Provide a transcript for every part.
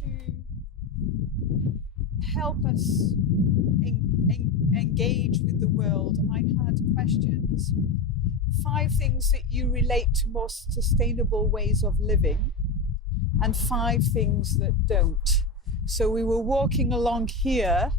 to help us engage with the world, I had questions. 5 things that you relate to more sustainable ways of living, and 5 things that don't. So we were walking along here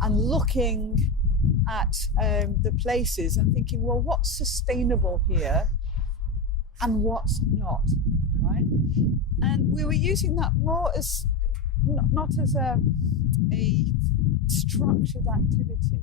and looking at the places and thinking, well, what's sustainable here and what's not, right? And we were using that more as not as a structured activity,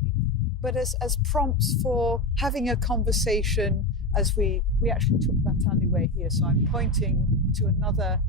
but as prompts for having a conversation as we actually took that alleyway here. So I'm pointing to another,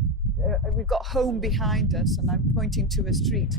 we've got home behind us, and I'm pointing to a street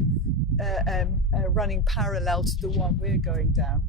running parallel to the one we're going down.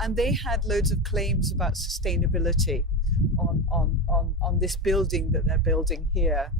And they had loads of claims about sustainability on this building that they're building here.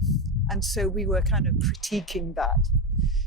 And so we were kind of critiquing that.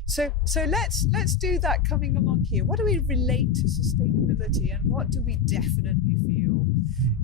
So let's do that coming along here. What do we relate to sustainability, and what do we definitely feel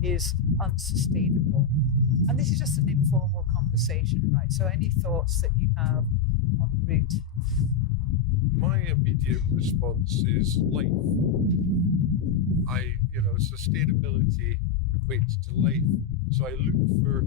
is unsustainable? And this is just an informal conversation, right? So any thoughts that you have en route? My immediate response is life. Sustainability equates to life. So I look for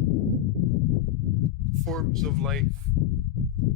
forms of life,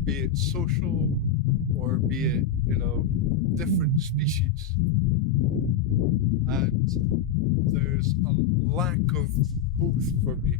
be it social or be it, different species. And there's a lack of both for me.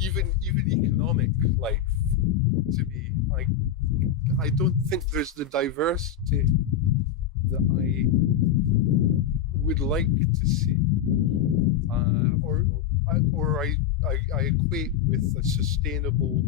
Even economic life, to me, I don't think there's the diversity that I would like to see, or I equate with a sustainable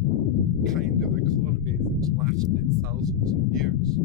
kind of economy that's lasted thousands of years.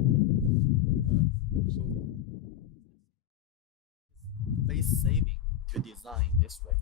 Space saving to design this way,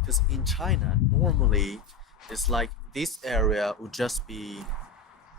because in China normally it's like this area would just be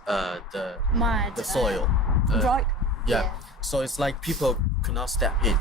the Mud, the soil, Right. yeah. So it's like people could not step in,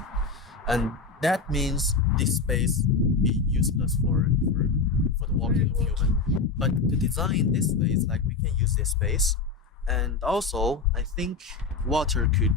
and that means this space would be useless for the walking of human. But to design this way, it's like we can use this space, and also I think water could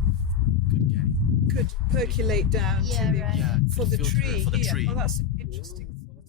get in. Could percolate down Yeah, to the, right. Yeah, for the filter tree for the here. tree. Oh, that's an interesting thought.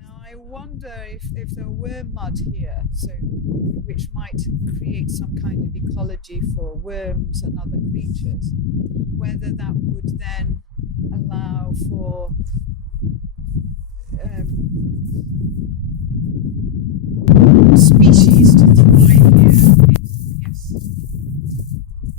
Now I wonder if there were mud here, so which might create some kind of ecology for worms and other creatures, whether that would then allow for species to thrive here. Yes.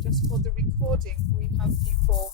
Just for the recording, we have people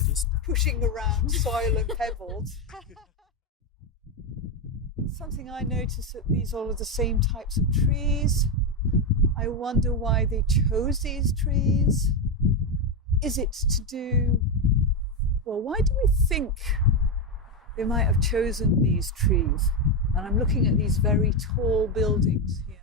It is pushing around soil and pebbles. Something I noticed that these all are the same types of trees. I wonder why they chose these trees. Is it to do, well, why do we think they might have chosen these trees? And I'm looking at these very tall buildings here.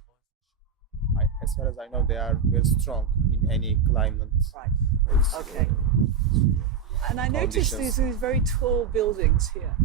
As far as I know, they are very strong in any climate. Right. It's, Okay. And I noticed conditions. these very tall buildings here.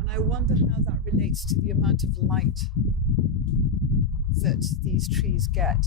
And I wonder how that relates to the amount of light that these trees get,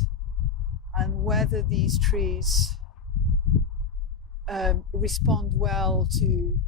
and whether these trees respond well to,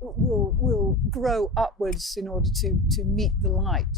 will grow upwards in order to meet the light.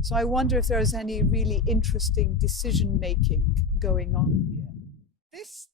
So I wonder if there is any really interesting decision making going on here.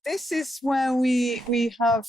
This is where we have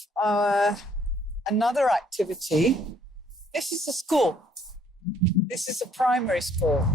another activity. This is a school. This is a primary school.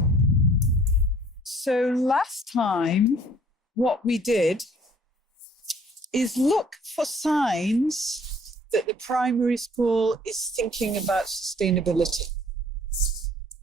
So last time, what we did is look for signs that the primary school is thinking about sustainability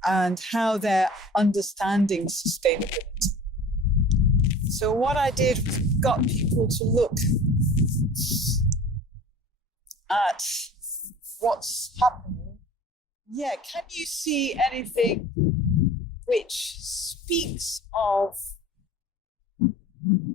and how they're understanding sustainability. So what I did was got people to look at what's happening. Yeah, can you see anything which speaks of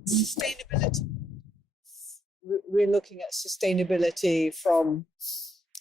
sustainability? We're looking at sustainability from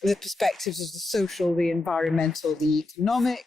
the perspectives of the social, the environmental, the economic.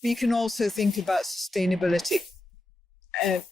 But you can also think about sustainability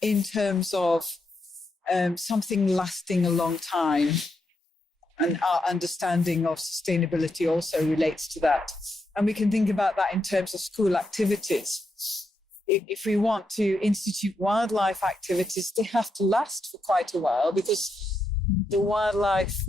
in terms of something lasting a long time. And our understanding of sustainability also relates to that. And we can think about that in terms of school activities. If we want to institute wildlife activities, they have to last for quite a while, because the wildlife,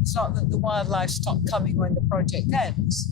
it's not that the wildlife stop coming when the project ends.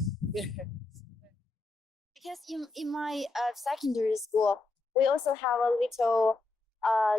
Because in my secondary school, we also have a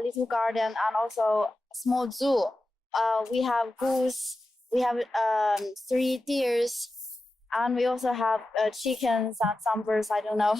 little garden and also a small zoo. We have goose, we have 3 deers, and we also have chickens and some birds. I don't know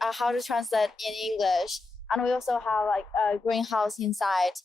how to translate in English. And we also have like a greenhouse inside.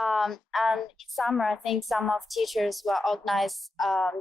And in summer, I think some of teachers will organize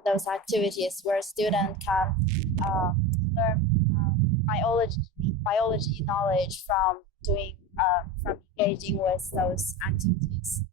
those activities where students can learn biology knowledge from engaging with those activities.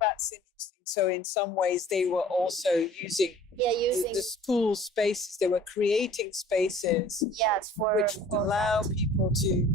That's interesting. So in some ways, they were also using the school spaces. They were creating spaces which would allow people to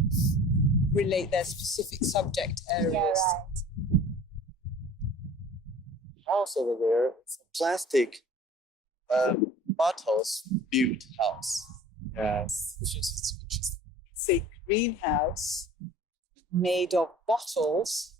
relate their specific subject areas. Yeah, right. Also, there is a plastic bottles built house. Yes, which is interesting. It's a greenhouse made of bottles.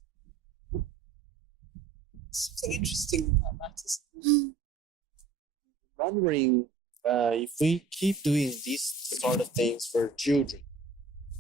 Something interesting about that, isn't it? Wondering if we keep doing these sort of things for children,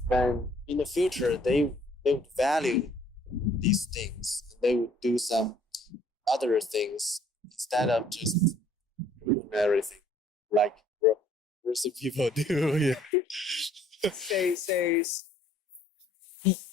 then in the future they would value these things. They would do some other things instead of just doing everything like Russian people do. Yeah.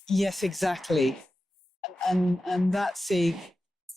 Yes, exactly. And that's a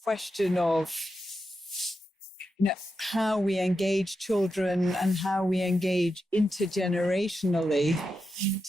question of how we engage children and how we engage intergenerationally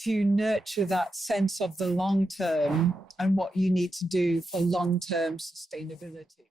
to nurture that sense of the long term and what you need to do for long-term sustainability.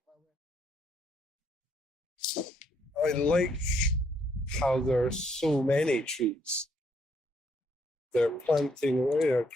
I like how there are so many trees. They're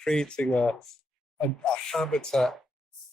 creating a habitat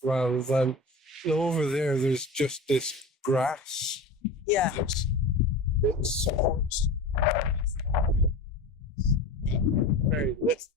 rather than over there. There's just this grass. Yeah. It supports very little.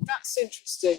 That's interesting.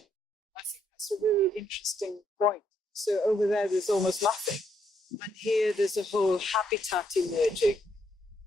I think that's a really interesting point. So over there's almost nothing. And here there's a whole habitat emerging,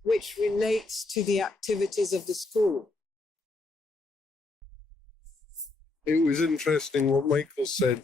which relates to the activities of the school. It was interesting what Michael said.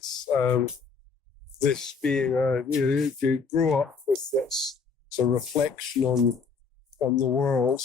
This being if you grow up with this, it's a reflection on the world,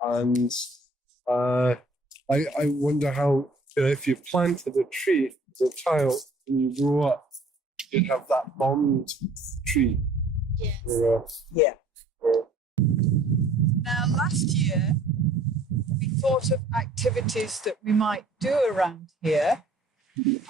and I wonder how if you planted a tree as a child and you grow up, you'd have that bond with the tree. Yes. Yeah. Now, last year, we thought of activities that we might do around here,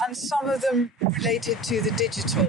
and some of them related to the digital.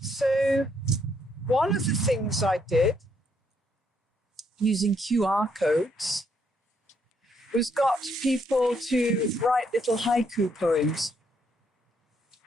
So one of the things I did using QR codes was got people to write little haiku poems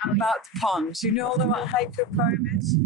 about the pond. You know all what a haiku poem is?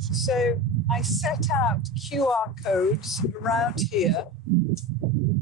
So I set out QR codes around here,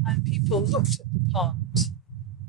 and people looked at the pond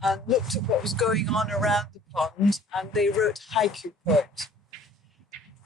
and looked at what was going on around the pond, and they wrote haiku poems.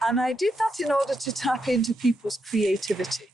And I did that in order to tap into people's creativity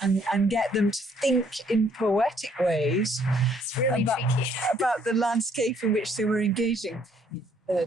and get them to think in poetic ways. It's really tricky. About the landscape in which they were engaging.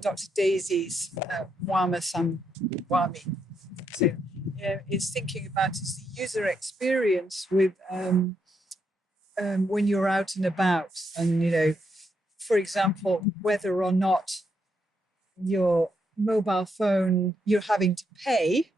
Dr. Daisy's Wama Wami is thinking about is the user experience with when you're out and about, and for example, whether or not your mobile phone you're having to pay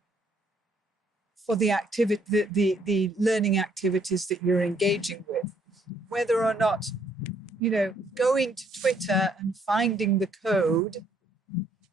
for the activity, the learning activities that you're engaging with, whether or not going to Twitter and finding the code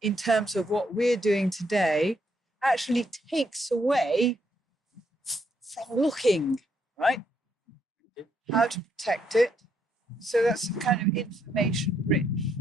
in terms of what we're doing today actually takes away from looking, right? How to protect it. So that's kind of information rich.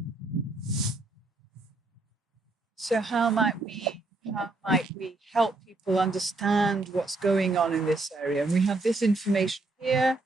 So how might we help people understand what's going on in this area? And we have this information here.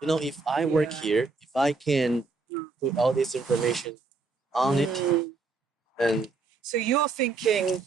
You know, if I work Yeah. here, if I can put all this information on it, and So you're thinking,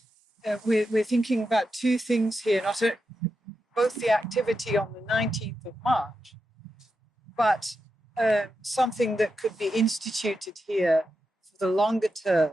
we're thinking about two things here, both the activity on the 19th of March, but something that could be instituted here for the longer term,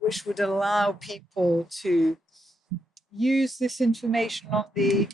which would allow people to use this information on the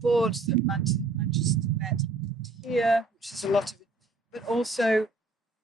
boards that Manchester Met put here, which is a lot of it, but also,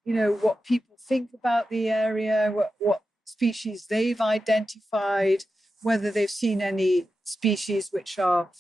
you know, what people think about the area, what species they've identified, whether they've seen any species which are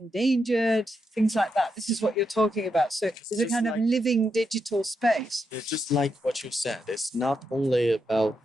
endangered, things like that. This is what you're talking about. So it's a just kind of like- living digital space. it's just like what you said. It's not only about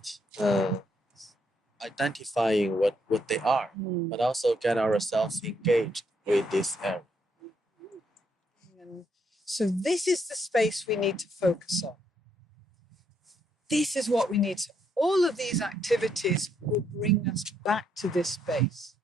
identifying what they are, but also get ourselves engaged with this area. And so this is the space we need to focus on. This is what we need to. All of these activities will bring us back to this space.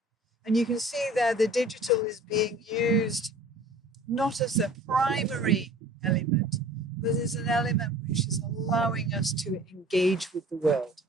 And you can see there the digital is being used not as a primary element, but as an element which is allowing us to engage with the world.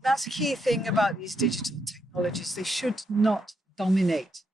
That's a key thing about these digital technologies. They should not dominate.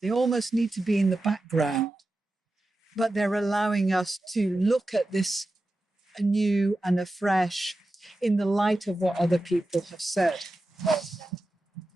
They almost need to be in the background, but they're allowing us to look at this anew and afresh in the light of what other people have said.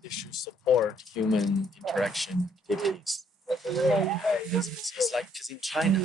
They should support human interaction activities. It's like, because in China,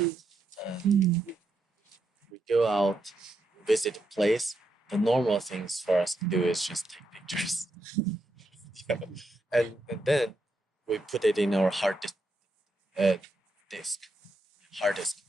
we go out, visit a place. The normal things for us to do is just take pictures. and then we put it in our hard disk.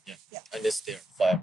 Yeah. And it's there forever.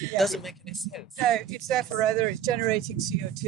It doesn't make any sense. No, it's there forever. It's generating CO2.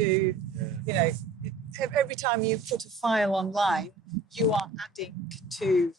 You know, every time you put a file online, you are adding to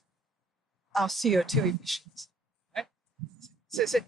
our CO2 emissions. Right?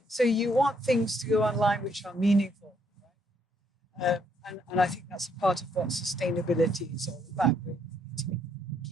So you want things to go online which are meaningful. Right? And I think that's a part of what sustainability is all about. We need to be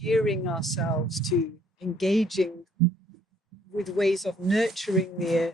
gearing ourselves to engaging with ways of nurturing the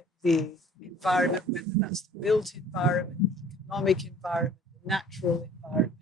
environment, whether that's the built environment, the economic environment, the natural environment,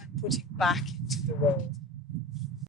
and putting back into the world.